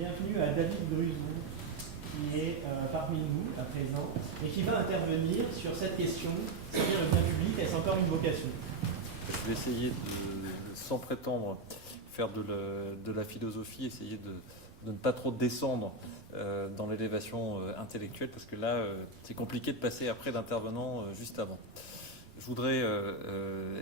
bienvenue à David Gruzon, qui est parmi nous à présent et qui va intervenir sur cette question, c'est-à-dire le bien public, est-ce encore une vocation? Je vais essayer de, sans prétendre faire de la philosophie, essayer de ne pas trop descendre dans l'élévation intellectuelle, parce que là, c'est compliqué de passer après l'intervenant juste avant. Je voudrais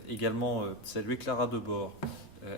également saluer Clara Debord,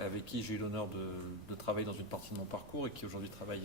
avec qui j'ai eu l'honneur de travailler dans une partie de mon parcours et qui aujourd'hui travaille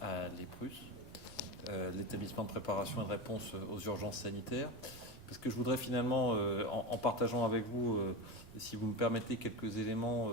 à l'EPRUS, l'établissement de préparation et de réponse aux urgences sanitaires. Parce que je voudrais finalement, en partageant avec vous, si vous me permettez, quelques éléments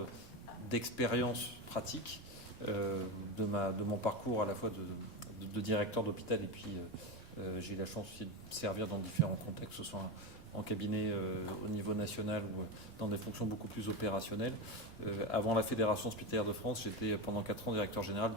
d'expérience pratique de mon parcours à la fois de directeur d'hôpital, et puis j'ai eu la chance aussi de servir dans différents contextes, que ce soit en cabinet au niveau national ou dans des fonctions beaucoup plus opérationnelles. Avant la Fédération hospitalière de France, j'étais pendant 4 ans directeur général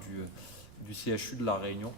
du CHU de La Réunion.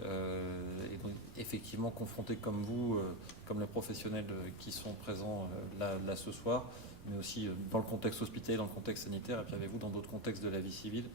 Et donc effectivement confronté comme vous, comme les professionnels qui sont présents là ce soir, mais aussi dans le contexte hospitalier, dans le contexte sanitaire, et puis avec vous dans d'autres contextes de la vie civile,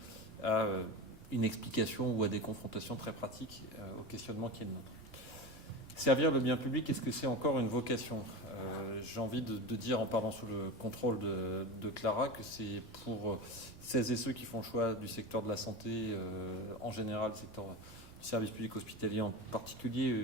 à une explication ou à des confrontations très pratiques au questionnement qui est le nôtre. Servir le bien public, est-ce que c'est encore une vocation ? J'ai envie de dire, en parlant sous le contrôle de Clara, que c'est pour celles et ceux qui font le choix du secteur de la santé en général, le secteur du service public hospitalier en particulier,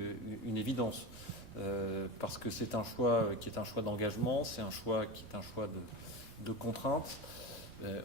une évidence. Parce que c'est un choix qui est un choix d'engagement, c'est un choix qui est un choix de contrainte.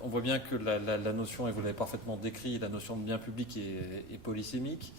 On voit bien que la notion, et vous l'avez parfaitement décrit, la notion de bien public est polysémique.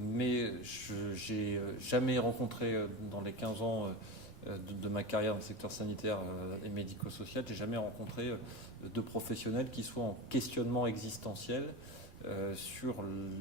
Mais j'ai jamais rencontré dans les 15 ans de ma carrière dans le secteur sanitaire et médico-social, j'ai jamais rencontré de professionnels qui soient en questionnement existentiel sur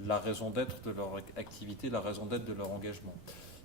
la raison d'être de leur activité, la raison d'être de leur engagement.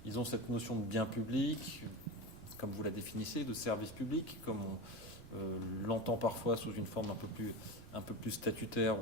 Ils ont cette notion de bien public, comme vous la définissez, de service public, comme on l'entend parfois sous une forme un peu plus statutaire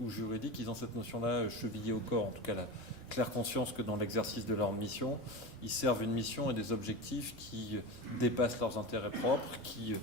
ou juridique. Ils ont cette notion-là chevillée au corps, en tout cas la claire conscience que dans l'exercice de leur mission, ils servent une mission et des objectifs qui dépassent leurs intérêts propres, qui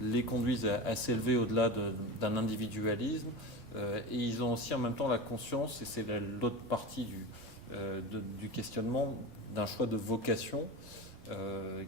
les conduisent à s'élever au-delà d'un individualisme. Et ils ont aussi en même temps la conscience, et c'est l'autre partie du questionnement, d'un choix de vocation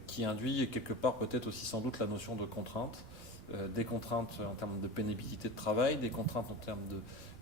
qui induit quelque part peut-être aussi sans doute la notion de contrainte. Des contraintes en termes de pénibilité de travail, des contraintes en termes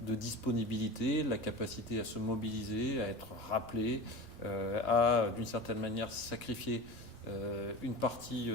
de disponibilité, la capacité à se mobiliser, à être rappelé, à d'une certaine manière sacrifier une partie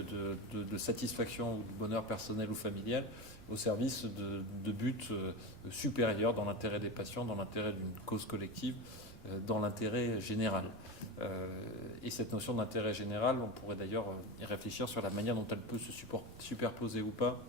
de satisfaction ou de bonheur personnel ou familial au service de buts supérieurs dans l'intérêt des patients, dans l'intérêt d'une cause collective, dans l'intérêt général. Et cette notion d'intérêt général, on pourrait d'ailleurs y réfléchir sur la manière dont elle peut se superposer ou pas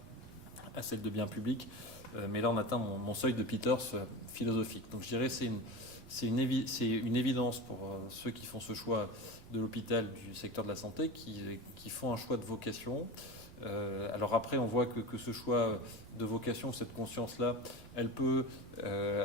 à celle de bien public. Mais là, on atteint mon seuil de Peters philosophique. Donc je dirais que c'est une évidence pour ceux qui font ce choix de l'hôpital, du secteur de la santé, qui font un choix de vocation. Alors après, on voit que ce choix de vocation, cette conscience-là, elle peut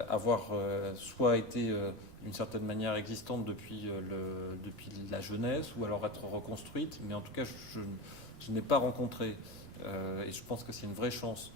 avoir soit été d'une certaine manière existante depuis la jeunesse, ou alors être reconstruite, mais en tout cas, je n'ai pas rencontré, et je pense que c'est une vraie chance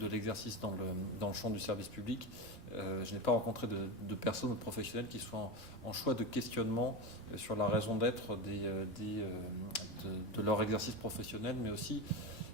de l'exercice dans le champ du service public, je n'ai pas rencontré de personnes ou de professionnels qui soient en choix de questionnement sur la raison d'être de leur exercice professionnel, mais aussi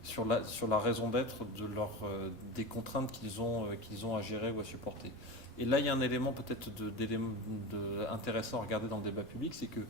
sur la raison d'être des contraintes qu'ils ont à gérer ou à supporter. Et là, il y a un élément peut-être intéressant à regarder dans le débat public, c'est que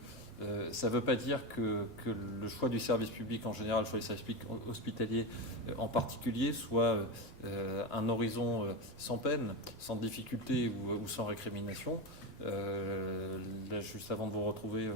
ça ne veut pas dire que le choix du service public en général, le choix du service public hospitalier en particulier, soit un horizon sans peine, sans difficulté ou sans récrimination. Là, juste avant de vous retrouver,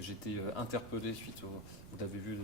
j'étais interpellé suite vous l'avez vu,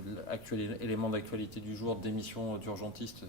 élément d'actualité du jour, démission d'urgentiste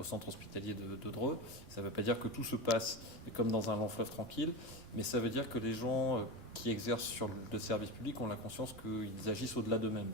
au centre hospitalier de Dreux. Ça ne veut pas dire que tout se passe comme dans un long fleuve tranquille, mais ça veut dire que les gens qui exercent sur le service public ont la conscience qu'ils agissent au-delà d'eux-mêmes.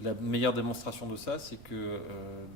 La meilleure démonstration de ça, c'est que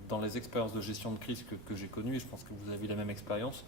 dans les expériences de gestion de crise que j'ai connues, et je pense que vous avez eu la même expérience,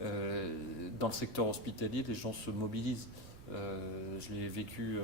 dans le secteur hospitalier, les gens se mobilisent. Je l'ai vécu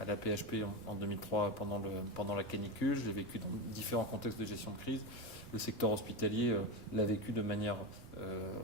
à la PHP en 2003 pendant la canicule, je l'ai vécu dans différents contextes de gestion de crise. Le secteur hospitalier l'a vécu de manière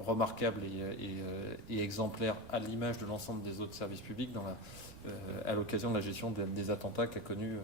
remarquable et exemplaire à l'image de l'ensemble des autres services publics à l'occasion de la gestion des attentats qu'a connu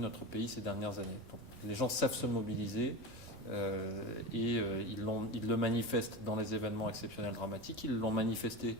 notre pays ces dernières années. Donc, les gens savent se mobiliser et ils le manifestent dans les événements exceptionnels dramatiques. Ils l'ont manifesté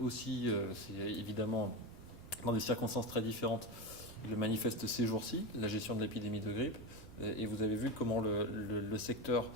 aussi, c'est évidemment dans des circonstances très différentes, ils le manifestent ces jours-ci, la gestion de l'épidémie de grippe. Et vous avez vu comment le secteur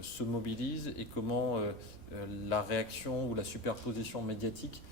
se mobilise et comment la réaction ou la superposition médiatique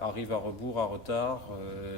arrive à rebours, à retard,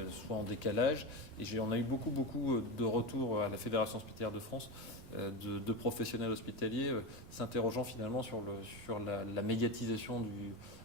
soit en décalage. Et on a eu beaucoup de retours à la Fédération hospitalière de France de professionnels hospitaliers s'interrogeant finalement sur la médiatisation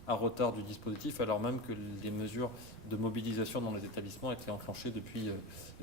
à retard du dispositif, alors même que les mesures de mobilisation dans les établissements étaient enclenchées depuis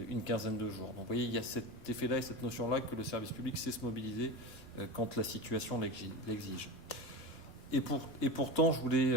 une quinzaine de jours. Donc vous voyez, il y a cet effet-là et cette notion-là que le service public sait se mobiliser quand la situation l'exige. Et pourtant, je voulais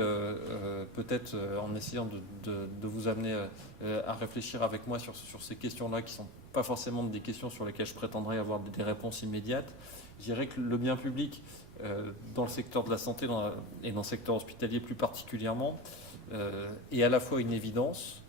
peut-être, en essayant de vous amener à réfléchir avec moi sur ces questions-là, qui ne sont pas forcément des questions sur lesquelles je prétendrais avoir des réponses immédiates, je dirais que le bien public, dans le secteur de la santé et dans le secteur hospitalier plus particulièrement, est à la fois une évidence,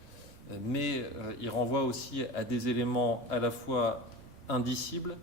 mais il renvoie aussi à des éléments à la fois indicibles,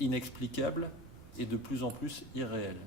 inexplicables et de plus en plus irréels.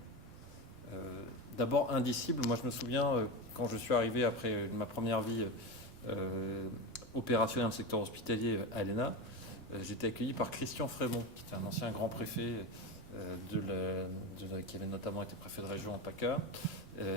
D'abord indicible, moi je me souviens quand je suis arrivé après ma première vie opérationnelle dans le secteur hospitalier à l'ENA, j'étais accueilli par Christian Frémont, qui était un ancien grand préfet qui avait notamment été préfet de région en PACA,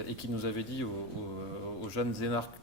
et qui nous avait dit aux jeunes énarques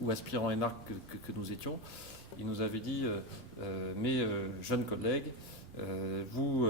ou aspirants énarques que nous étions, il nous avait dit mes jeunes collègues, vous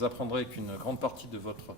apprendrez qu'une grande partie de votre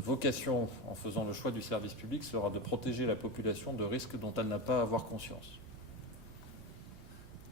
vocation en faisant le choix du service public sera de protéger la population de risques dont elle n'a pas à avoir conscience.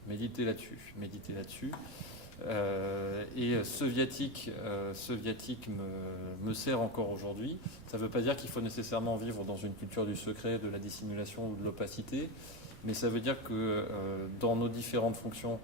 Méditez là-dessus. Et soviétique me sert encore aujourd'hui. Ça ne veut pas dire qu'il faut nécessairement vivre dans une culture du secret, de la dissimulation ou de l'opacité, mais ça veut dire que dans nos différentes fonctions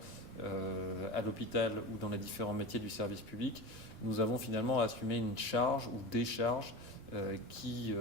à l'hôpital ou dans les différents métiers du service public, nous avons finalement à assumer une charge ou des charges qui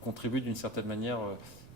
contribuent d'une certaine manière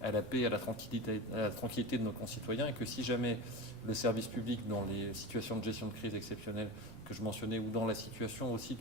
à la paix, à la tranquillité de nos concitoyens, et que si jamais le service public, dans les situations de gestion de crise exceptionnelle que je mentionnais, ou dans la situation aussi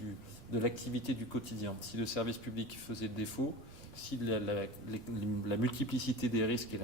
de l'activité du quotidien, si le service public faisait défaut, si la multiplicité des risques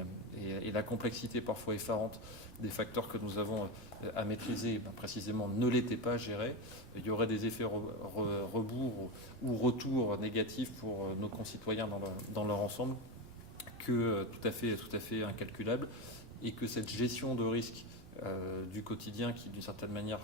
et la complexité parfois effarante des facteurs que nous avons à maîtriser, précisément ne l'étaient pas gérés, il y aurait des effets rebours ou retours négatifs pour nos concitoyens dans leur ensemble que tout à fait incalculables, et que cette gestion de risque du quotidien, qui d'une certaine manière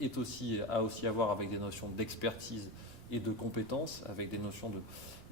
a aussi à voir avec des notions d'expertise et de compétence, avec des notions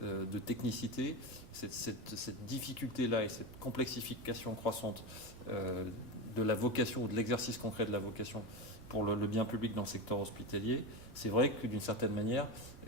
de technicité, cette difficulté-là et cette complexification croissante de la vocation ou de l'exercice concret de la vocation pour le bien public dans le secteur hospitalier, c'est vrai que d'une certaine manière,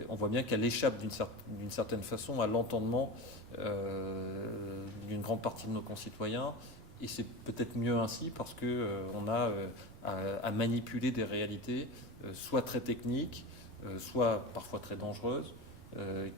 on voit bien qu'elle échappe d'une certaine façon à l'entendement d'une grande partie de nos concitoyens, et c'est peut-être mieux ainsi parce qu'on a à manipuler des réalités soit très techniques, soit parfois très dangereuses,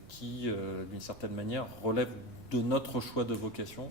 qui d'une certaine manière relèvent de notre choix de vocation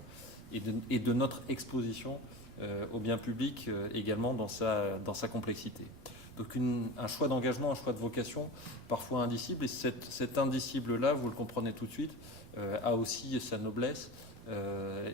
et de notre exposition au bien public également dans sa complexité. Donc un choix d'engagement, un choix de vocation parfois indicible, et cet indicible-là, vous le comprenez tout de suite, a aussi sa noblesse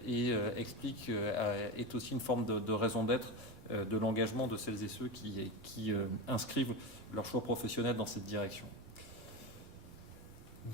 et est aussi une forme de raison d'être de l'engagement de celles et ceux qui inscrivent leur choix professionnel dans cette direction.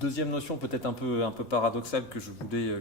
Deuxième notion peut-être un peu paradoxale que je voulais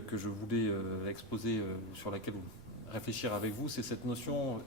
exposer, sur laquelle réfléchir avec vous, c'est cette notion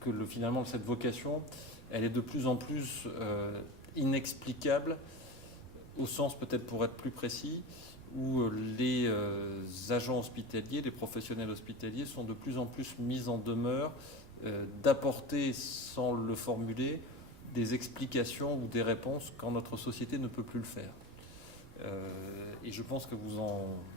que finalement cette vocation, elle est de plus en plus inexplicable, au sens peut-être pour être plus précis, où les agents hospitaliers, les professionnels hospitaliers sont de plus en plus mis en demeure d'apporter, sans le formuler, des explications ou des réponses quand notre société ne peut plus le faire. Et je pense que vous en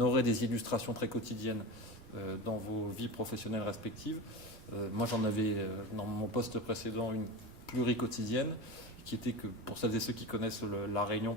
aurez des illustrations très quotidiennes dans vos vies professionnelles respectives. Moi, j'en avais dans mon poste précédent une pluriquotidienne, qui était que, pour celles et ceux qui connaissent la Réunion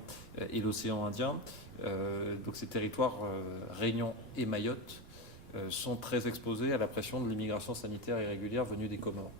et l'océan Indien, Donc ces territoires, Réunion et Mayotte, sont très exposés à la pression de l'immigration sanitaire irrégulière venue des Comores.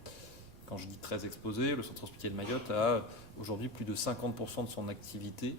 Quand je dis très exposé, le centre hospitalier de Mayotte a aujourd'hui plus de 50% de son activité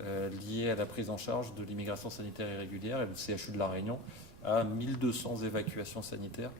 liée à la prise en charge de l'immigration sanitaire irrégulière, et le CHU de La Réunion a 1200 évacuations sanitaires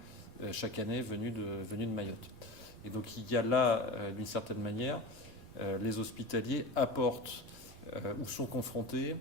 chaque année venues de Mayotte. Et donc il y a là, d'une certaine manière, les hospitaliers apportent ou sont confrontés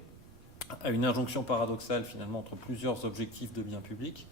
à une injonction paradoxale finalement entre plusieurs objectifs de bien public,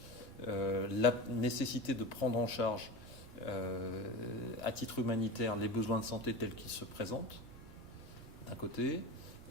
la nécessité de prendre en charge à titre humanitaire les besoins de santé tels qu'ils se présentent, d'un côté,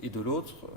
et de l'autre,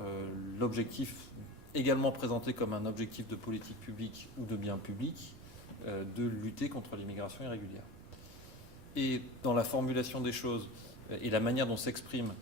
l'objectif également présenté comme un objectif de politique publique ou de bien public, de lutter contre l'immigration irrégulière. Et dans la formulation des choses et la manière dont s'expriment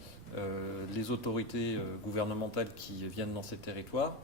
les autorités gouvernementales qui viennent dans ces territoires,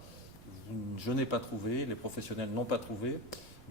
je n'ai pas trouvé, les professionnels n'ont pas trouvé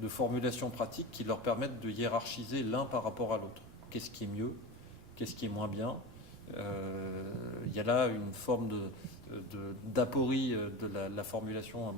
de formulation pratique qui leur permettent de hiérarchiser l'un par rapport à l'autre. Qu'est-ce qui est mieux? Qu'est-ce qui est moins bien? Il y a là une forme d'aporie de la formulation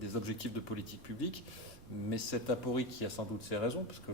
des objectifs de politique publique, mais cette aporie qui a sans doute ses raisons, parce que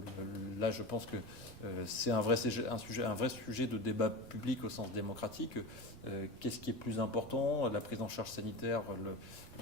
là je pense que c'est un vrai sujet de débat public au sens démocratique. Qu'est-ce qui est plus important? La prise en charge sanitaire,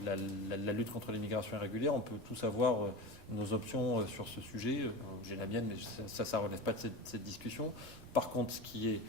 la lutte contre l'immigration irrégulière. On peut tous avoir nos options sur ce sujet. J'ai la mienne, mais ça ne relève pas de cette discussion. Par contre, ce qui est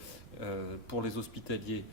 pour les hospitaliers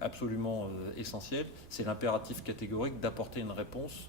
absolument essentiel, c'est l'impératif catégorique d'apporter une réponse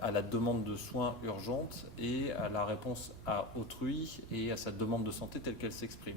à la demande de soins urgente et à la réponse à autrui et à sa demande de santé telle qu'elle s'exprime.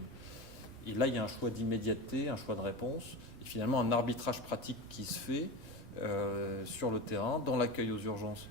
Et là, il y a un choix d'immédiateté, un choix de réponse, et finalement un arbitrage pratique qui se fait sur le terrain, dans l'accueil aux urgences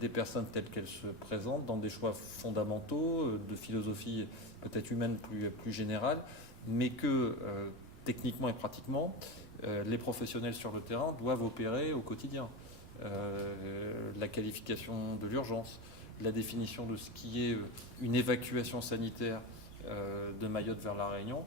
des personnes telles qu'elles se présentent, dans des choix fondamentaux, de philosophie peut-être humaine plus générale, mais que techniquement et pratiquement, les professionnels sur le terrain doivent opérer au quotidien. La qualification de l'urgence, la définition de ce qui est une évacuation sanitaire de Mayotte vers La Réunion,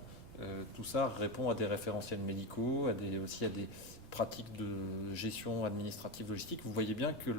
tout ça répond à des référentiels médicaux, aussi à des pratiques de gestion administrative logistique. Vous voyez bien que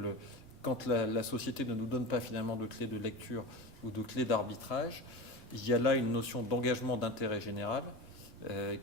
quand la société ne nous donne pas finalement de clés de lecture ou de clés d'arbitrage, il y a là une notion d'engagement d'intérêt général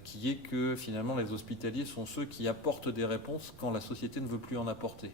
qui est que finalement les hospitaliers sont ceux qui apportent des réponses quand la société ne veut plus en apporter,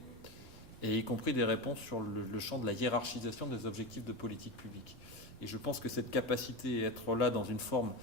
et y compris des réponses sur le champ de la hiérarchisation des objectifs de politique publique. Et je pense que cette capacité à être là dans une forme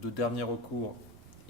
de dernier recours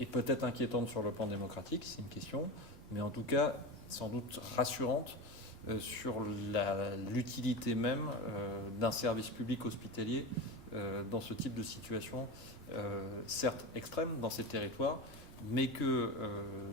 est peut-être inquiétante sur le plan démocratique, c'est une question, mais en tout cas sans doute rassurante sur l'utilité même d'un service public hospitalier dans ce type de situation, certes extrême dans ces territoires, mais que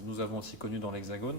nous avons aussi connu dans l'Hexagone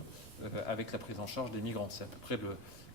avec la prise en charge des migrants. C'est à peu près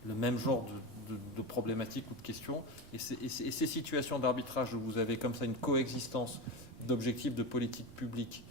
le même genre de problématiques ou de questions. Et ces situations d'arbitrage où vous avez comme ça une coexistence d'objectifs de politique publique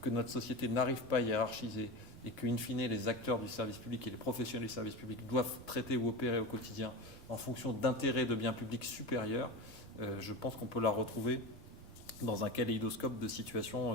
que notre société n'arrive pas à hiérarchiser, et que, in fine, les acteurs du service public et les professionnels du service public doivent traiter ou opérer au quotidien en fonction d'intérêts de biens publics supérieurs, je pense qu'on peut la retrouver dans un kaléidoscope de situations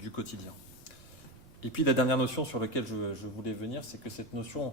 du quotidien. Et puis la dernière notion sur laquelle je voulais venir, c'est que cette notion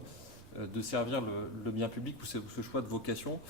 de servir le bien public, ou ce choix de vocation,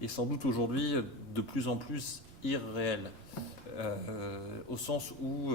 est sans doute aujourd'hui de plus en plus irréel. Au sens où,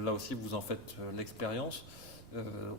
là aussi vous en faites l'expérience,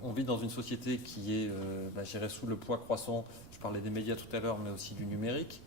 on vit dans une société qui est, je dirais, sous le poids croissant, je parlais des médias tout à l'heure, mais aussi du numérique,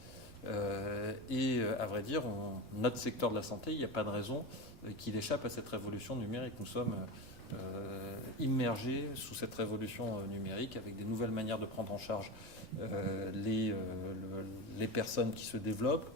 et à vrai dire, notre secteur de la santé, il n'y a pas de raison qu'il échappe à cette révolution numérique. Nous sommes immergés sous cette révolution numérique avec des nouvelles manières de prendre en charge les personnes qui se développent,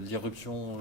l'irruption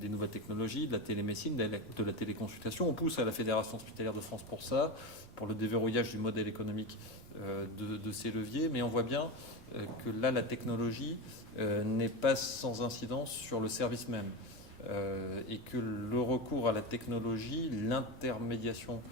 des nouvelles technologies, de la télémédecine, de la téléconsultation. On pousse à la Fédération hospitalière de France pour ça, pour le déverrouillage du modèle économique de ces leviers, mais on voit bien que là, la technologie n'est pas sans incidence sur le service même, et que le recours à la technologie, l'intermédiation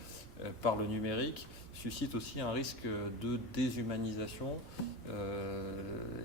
par le numérique, suscite aussi un risque de déshumanisation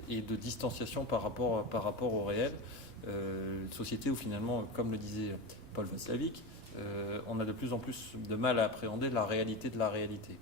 et de distanciation par rapport au réel. Une société où finalement, comme le disait Paul Václavic, on a de plus en plus de mal à appréhender la réalité de la réalité.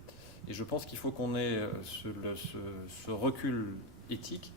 Et je pense qu'il faut qu'on ait ce recul éthique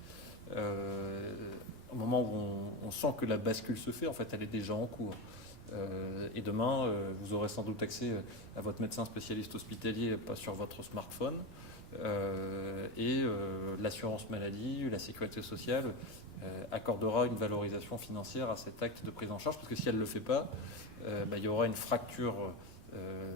au moment où on sent que la bascule se fait. En fait, elle est déjà en cours. Et demain, vous aurez sans doute accès à votre médecin spécialiste hospitalier, pas sur votre smartphone. L'assurance maladie, la sécurité sociale accordera une valorisation financière à cet acte de prise en charge, parce que si elle ne le fait pas, il y aura une fracture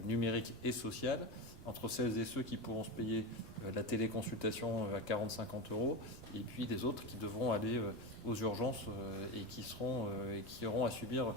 numérique et sociale entre celles et ceux qui pourront se payer la téléconsultation à 40-50 euros, et puis les autres qui devront aller aux urgences et qui auront à subir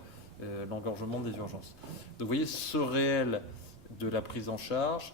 l'engorgement des urgences. Donc vous voyez, ce réel de la prise en charge,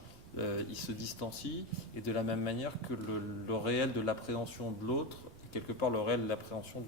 il se distancie, et de la même manière que le réel de l'appréhension de l'autre, quelque part le réel de l'appréhension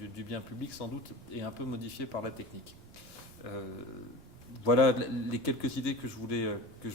du bien public sans doute est un peu modifié par la technique. Voilà les quelques idées que je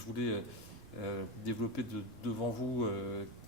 voulais développer devant vous,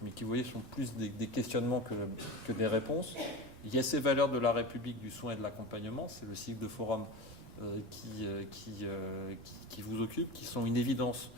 mais qui, vous voyez, sont plus des questionnements que des réponses. Il y a ces valeurs de la République du soin et de l'accompagnement, c'est le cycle de forum qui vous occupe, qui sont une évidence,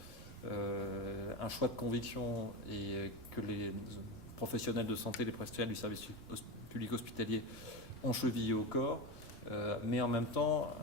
un choix de conviction, et que les professionnels de santé, les professionnels du service public hospitalier ont chevillé au corps, mais en même temps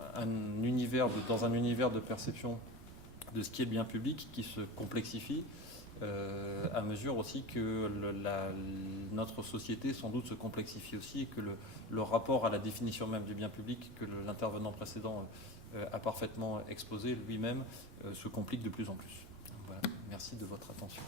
dans un univers de perception de ce qui est le bien public qui se complexifie à mesure aussi que notre société sans doute se complexifie aussi, et que le rapport à la définition même du bien public que l'intervenant précédent a parfaitement exposé lui-même se complique de plus en plus. Voilà. Merci de votre attention.